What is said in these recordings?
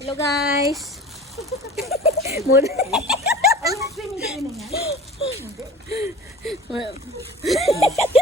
Hello guys. Muna.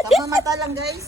Tama mata lang guys.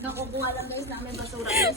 Nakukuha lang guys na may basura guys.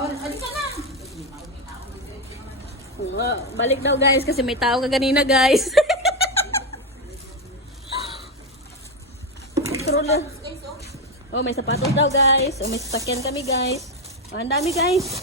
Alika na. Balik daw guys kasi may tao ka kanina guys. Stroller. Oh, may sapatos daw guys. Oh, may sasakyan kami guys. Oh, ang dami guys.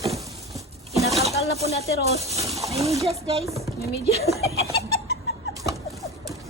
Kinakalkal na po ni Ate Ros. May medyas guys. May media.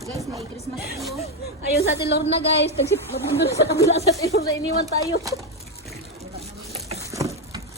Guys, may Christmas tree. Ayun sa Ate Lorna guys. Nagsipot doon sa kabila sa Ate Lorna. Iniwan tayo.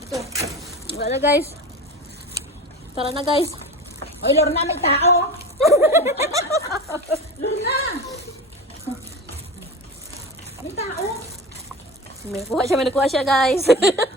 Ito. Wala na guys. Tara na guys. Oy, Lorna, may tao. Lorna. May tao. May nakuha siya guys.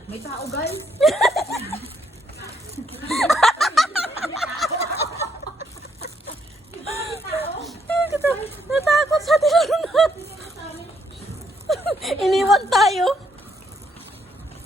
May tao guys. Natakot sa Ate Lorna. Iniwan tayo.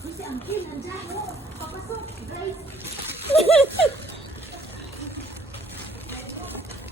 Si Angkin, nandiyan. Papasok, guys.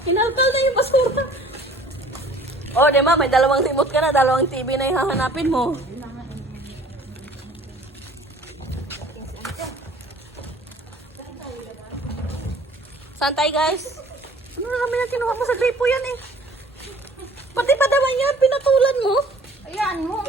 Kinalkal na yung basura. Oh, di ba? May dalawang remote ka na, dalawang TV na yung hahanapin mo. Saan tayo, guys? Ano na kami na kinuha mo sa gripo yan eh? Pati pa naman yan, pinatulan mo. Ayan mo.